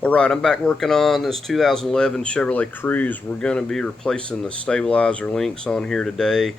Alright, I'm back working on this 2011 Chevrolet Cruze. We're going to be replacing the stabilizer links on here today.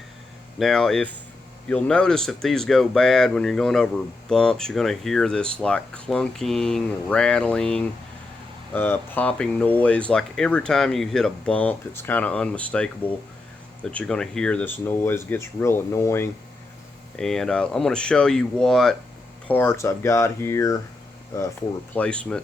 Now, if you'll notice, if these go bad when you're going over bumps, you're going to hear this like clunking, rattling, popping noise. Like every time you hit a bump, it's kind of unmistakable that you're going to hear this noise. It gets real annoying. And I'm going to show you what parts I've got here for replacement.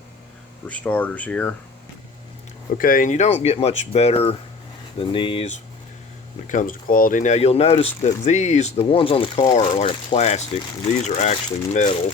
For starters here. Okay, and you don't get much better than these when it comes to quality. Now you'll notice that these, the ones on the car, are like a plastic. These are actually metal.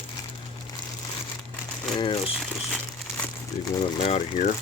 And let's just dig one of them out of here.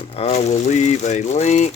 And I will leave a link.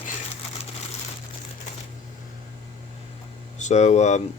So,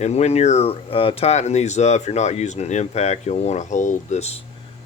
and when you're tightening these up, if you're not using an impact, you'll want to hold this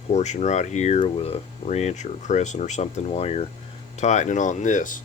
portion right here with a wrench or a crescent or something while you're tightening on this.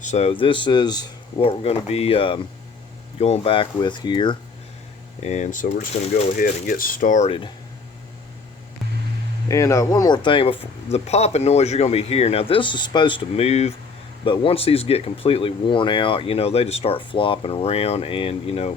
So this is what we're going to be going back with here, and so we're just going to go ahead and get started. And one more thing, before the popping noise you're going to be hearing, now this is supposed to move, but once these get completely worn out, you know, they just start flopping around, and you know,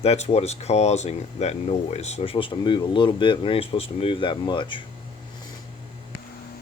that's what is causing that noise. They're supposed to move a little bit, but they're not supposed to move that much.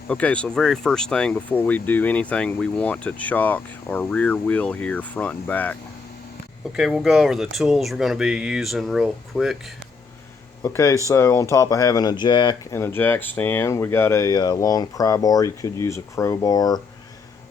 Okay, so very first thing before we do anything, we want to chock our rear wheel here, front and back. Okay, we'll go over the tools we're going to be using real quick. Okay, so on top of having a jack and a jack stand, we got a long pry bar. You could use a crowbar.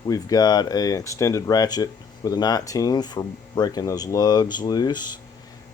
We've got an extended ratchet with a 19 for breaking those lugs loose.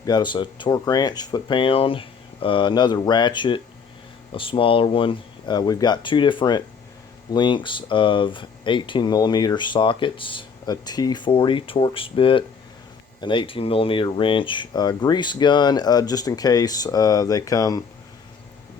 Got us a torque wrench, foot-pound, another ratchet, a smaller one. We've got two different lengths of 18mm sockets, a T40 Torx bit, an 18mm wrench, grease gun, just in case they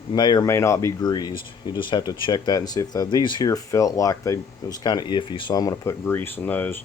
may or may not be greased. You just have to check that and see if these here felt like it was kind of iffy, so I'm going to put grease in those.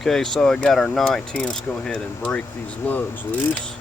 Okay, so I got our 19. Let's go ahead and break these lugs loose.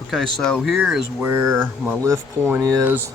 Okay, so here is where my lift point is.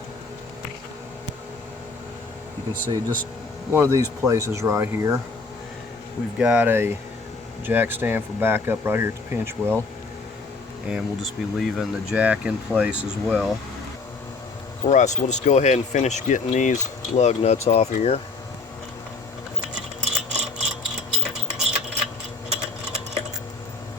You can see just one of these places right here. We've got a jack stand for backup right here at the pinch well, and we'll just be leaving the jack in place as well. Alright, so we'll just go ahead and finish getting these lug nuts off here.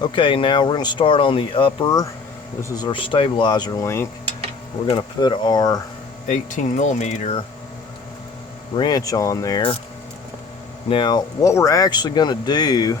Okay, now we're going to start on the upper. This is our stabilizer link. We're going to put our 18mm wrench on there. Now, what we're actually going to do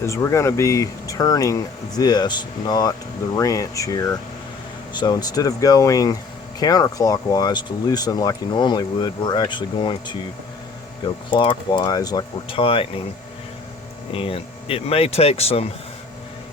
is we're going to be turning this, not the wrench here. So instead of going counterclockwise to loosen like you normally would, we're actually going to go clockwise like we're tightening. And it may take some.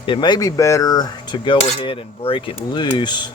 It may be better to go ahead and break it loose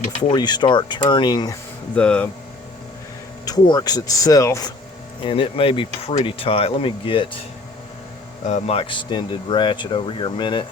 before you start turning the Torx itself, and it may be pretty tight. Let me get my extended ratchet over here a minute.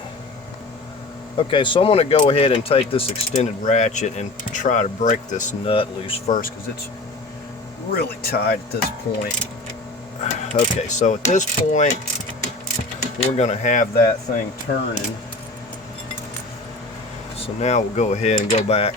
Okay, so I'm going to go ahead and take this extended ratchet and try to break this nut loose first, because it's really tight at this point. Okay, so at this point we're going to have that thing turning. So now we'll go ahead and go back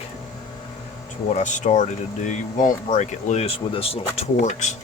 to what I started to do. You won't break it loose with this little Torx.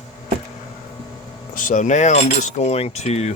So now I'm just going to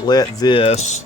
let this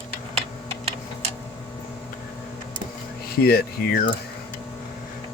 hit here,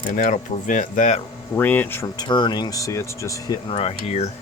and that'll prevent that wrench from turning. See, it's just hitting right here.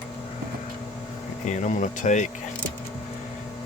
And I'm going to take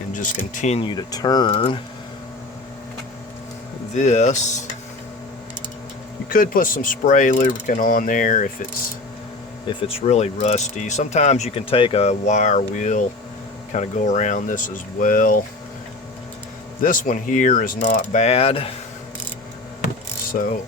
and just continue to turn this. You could put some spray lubricant on there if it's if it's really rusty. Sometimes you can take a wire wheel, kind of go around this as well. This one here is not bad. So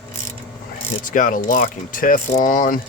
it's got a locking Teflon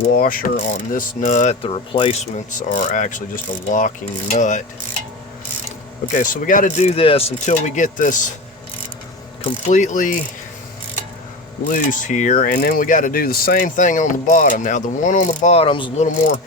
washer on this nut. The replacements are actually just a locking nut. Okay, so we got to do this until we get this completely loose here, and then we got to do the same thing on the bottom. Now the one on the bottom is a little more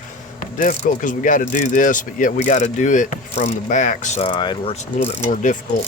difficult because we got to do this, but yet we got to do it from the back side where it's a little bit more difficult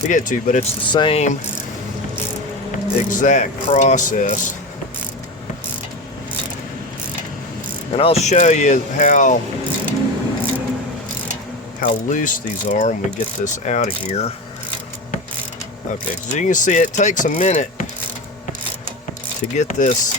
to get to, but it's the same exact process. And I'll show you how loose these are when we get this out of here. Okay, so you can see it takes a minute to get this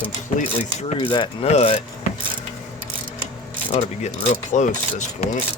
completely through that nut. Ought to be getting real close at this point.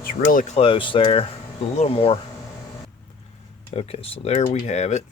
It's really close there. A little more. Okay, so there we have it.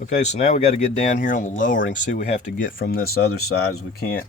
Okay, so now we got to get down here on the lowering. See, we have to get from this other side, as we can't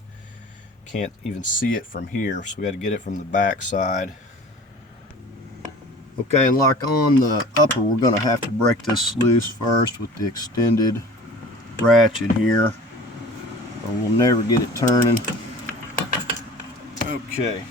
even see it from here, so we got to get it from the back side. Okay, and like on the upper, we're going to have to break this loose first with the extended ratchet here, or we'll never get it turning. Okay,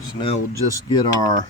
so now we'll just get our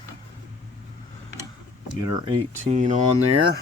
18 on there.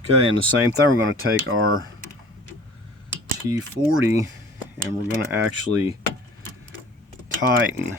Okay, and the same thing, we're going to take our T40 and we're going to actually tighten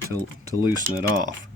to loosen it off,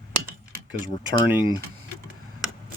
because we're turning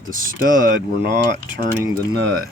the stud, we're not turning the nut.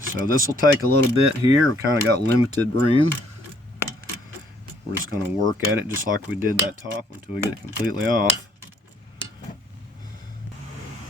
So this will take a little bit here. We kind of got limited room. We're just going to work at it just like we did that top until we get it completely off.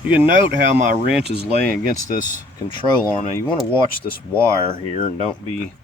You can note how my wrench is laying against this control arm. Now you want to watch this wire here and don't be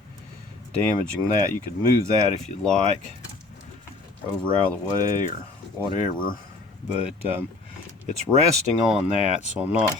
damaging that. You could move that if you'd like over out of the way or whatever, but it's resting on that, so I'm not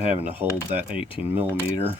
having to hold that 18 millimeter.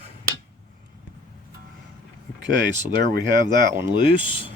Okay, so there we have that one loose.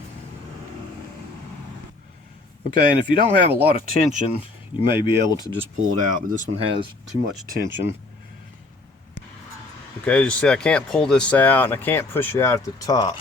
Okay, and if you don't have a lot of tension, you may be able to just pull it out, but this one has too much tension. Okay, as you see, I can't pull this out and I can't push it out at the top.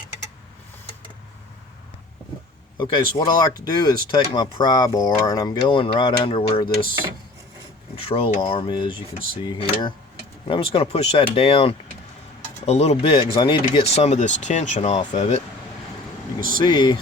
Okay, so what I like to do is take my pry bar, and I'm going right under where this control arm is, you can see here. And I'm just going to push that down a little bit because I need to get some of this tension off of it. You can see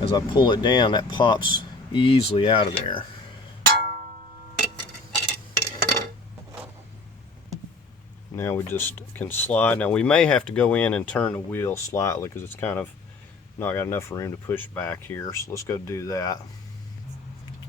as I pull it down, that pops easily out of there. Now we just can slide. Now we may have to go in and turn the wheel slightly because it's kind of not got enough room to push back here, so let's go do that.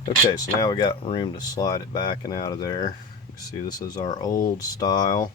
Okay, so now we got room to slide it back and out of there. You can see this is our old style.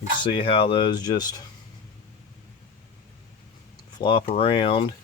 You can see how those just flop around.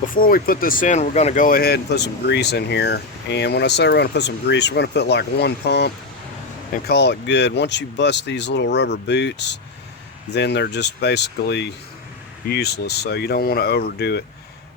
Before we put this in, we're going to go ahead and put some grease in here. And when I say we're going to put some grease, we're going to put like one pump and call it good. Once you bust these little rubber boots, then they're just basically useless, so you don't want to overdo it.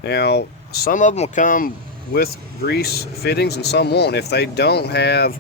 Now, some of them will come with grease fittings and some won't. If they don't have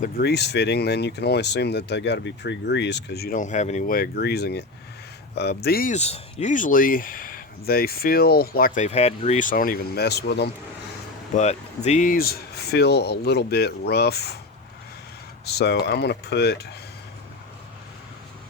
the grease fitting, then you can only assume that they got to be pre-greased because you don't have any way of greasing it. These usually they feel like they've had grease. I don't even mess with them, but these feel a little bit rough, so I'm going to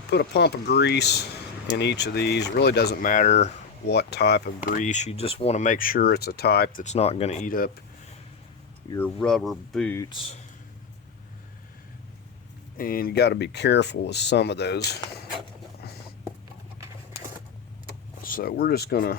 put a pump of grease in each of these. It really doesn't matter what type of grease. You just want to make sure it's a type that's not going to eat up your rubber boots, and you got to be careful with some of those. So we're just gonna,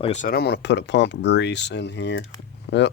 like I said, I'm gonna put a pump of grease in here. Yep,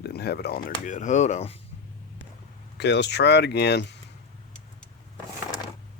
didn't have it on there good. Hold on. Okay, let's try it again.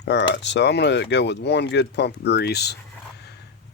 Alright, so I'm going to go with one good pump of grease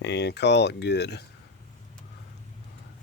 and call it good.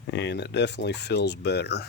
And it definitely feels better.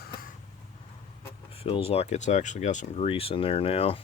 Feels like it's actually got some grease in there now.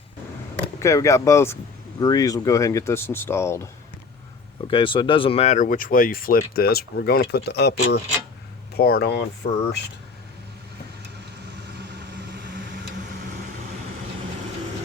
Okay, we got both greased. We'll go ahead and get this installed. Okay, so it doesn't matter which way you flip this. We're going to put the upper part on first.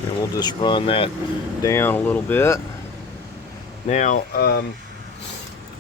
And we'll just run that down a little bit. Now,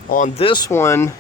on this one,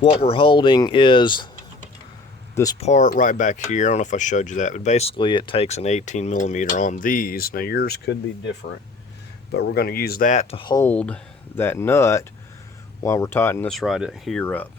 what we're holding is this part right back here. I don't know if I showed you that, but basically it takes an 18 millimeter on these. Now yours could be different, but we're going to use that to hold that nut while we're tightening this right here up.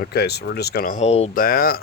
Okay, so we're just going to hold that.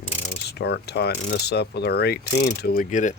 And we'll start tightening this up with our 18 until we get it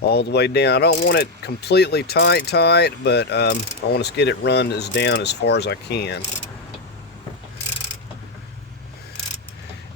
all the way down. I don't want it completely tight, but I want to get it run as down as far as I can.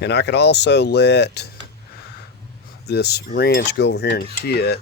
And I could also let this wrench go over here and hit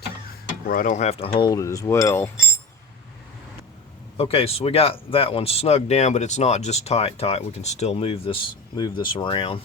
where I don't have to hold it as well. Okay, so we got that one snug down, but it's not just tight. We can still move this around.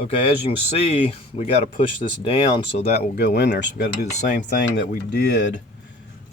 Okay, as you can see, we got to push this down so that will go in there. So we got to do the same thing that we did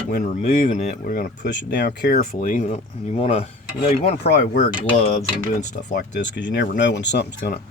when removing it. We're going to push it down carefully. You want to probably wear gloves when doing stuff like this, because you never know when something's going to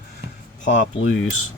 pop loose.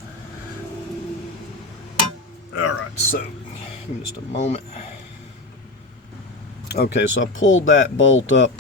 All right, so give me just a moment. Okay, so I pulled that bolt up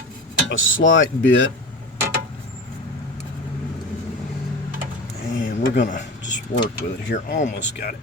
a slight bit, and we're gonna just work with it here. Almost got it.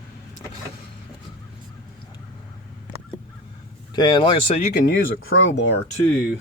Okay, and like I said, you can use a crowbar too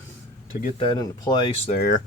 to get that into place there,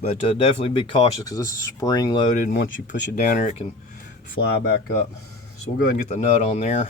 but definitely be cautious because this is spring loaded, and once you push it down here it can fly back up. So we'll go ahead and get the nut on there.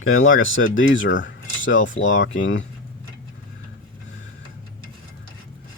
Okay, and like I said, these are self-locking.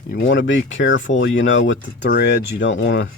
You want to be careful, you know, with the threads. You don't want to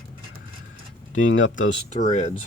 ding up those threads.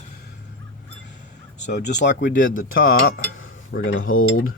So just like we did the top, we're going to hold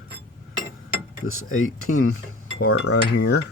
this 18 part right here.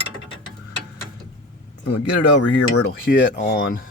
I'm going to get it over here where it'll hit on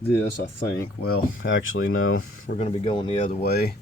this, I think. Well, actually no, we're going to be going the other way.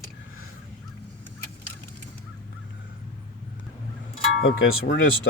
Okay, so we're just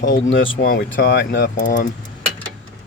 holding this while we tighten up on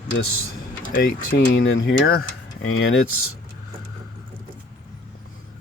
this 18 in here, and there's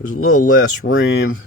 a little less room,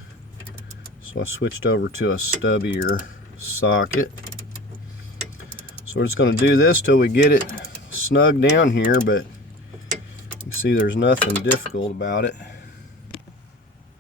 so I switched over to a stubbier socket. So we're just going to do this till we get it snug down here, but you see there's nothing difficult about it.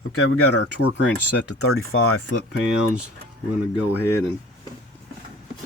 Okay, we got our torque wrench set to 35 foot-pounds. We're going to go ahead and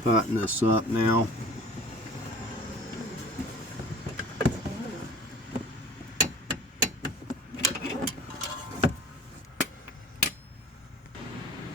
tighten this up now.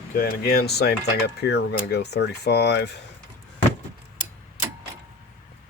Okay, and again, same thing up here. We're going to go 35.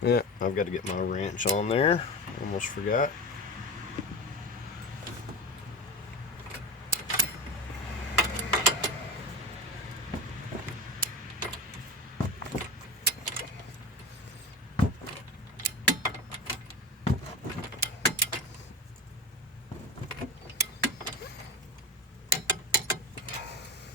Yeah, I've got to get my wrench on there. Almost forgot.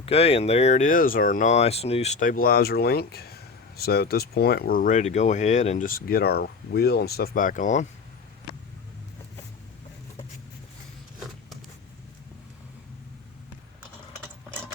Okay, and there it is, our nice new stabilizer link. So at this point we're ready to go ahead and just get our wheel and stuff back on.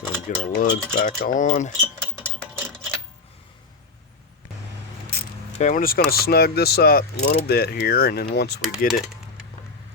Go and get our lugs back on. Okay, we're just going to snug this up a little bit here, and then once we get it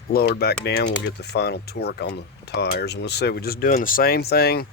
lowered back down, we'll get the final torque on the tires. And we'll say we're just doing the same thing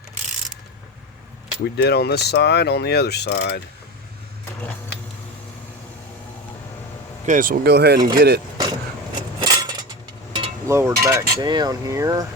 we did on this side on the other side. Okay, so we'll go ahead and get it lowered back down here.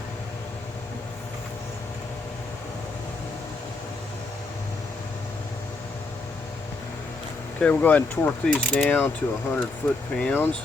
Okay, we'll go ahead and torque these down to 100 foot-pounds.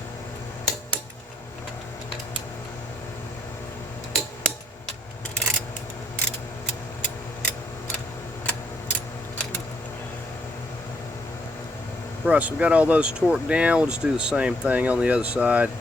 Right, so we got all those torqued down. We'll just do the same thing on the other side.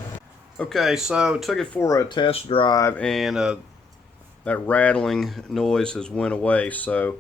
Okay, so took it for a test drive, and that rattling noise has went away. So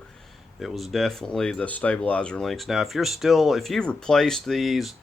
it was definitely the stabilizer links. Now, if you've replaced these,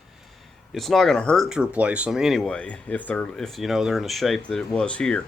it's not going to hurt to replace them anyway. If you know they're in the shape that it was here.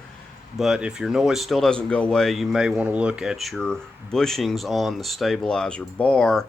But if your noise still doesn't go away, you may want to look at your bushings on the stabilizer bar.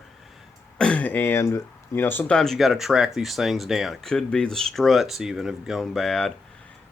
And you know, sometimes you got to track these things down. It could be the struts even have gone bad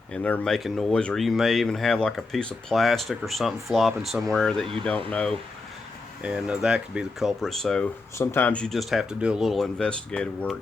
and they're making noise, or you may even have like a piece of plastic or something flopping somewhere that you don't know, and that could be the culprit. So sometimes you just have to do a little investigative work.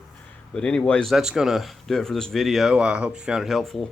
But anyways, that's gonna do it for this video. I hope you found it helpful.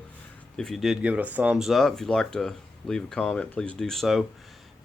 If you did, give it a thumbs up. If you'd like to leave a comment, please do so.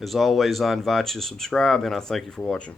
As always, I invite you to subscribe, and I thank you for watching.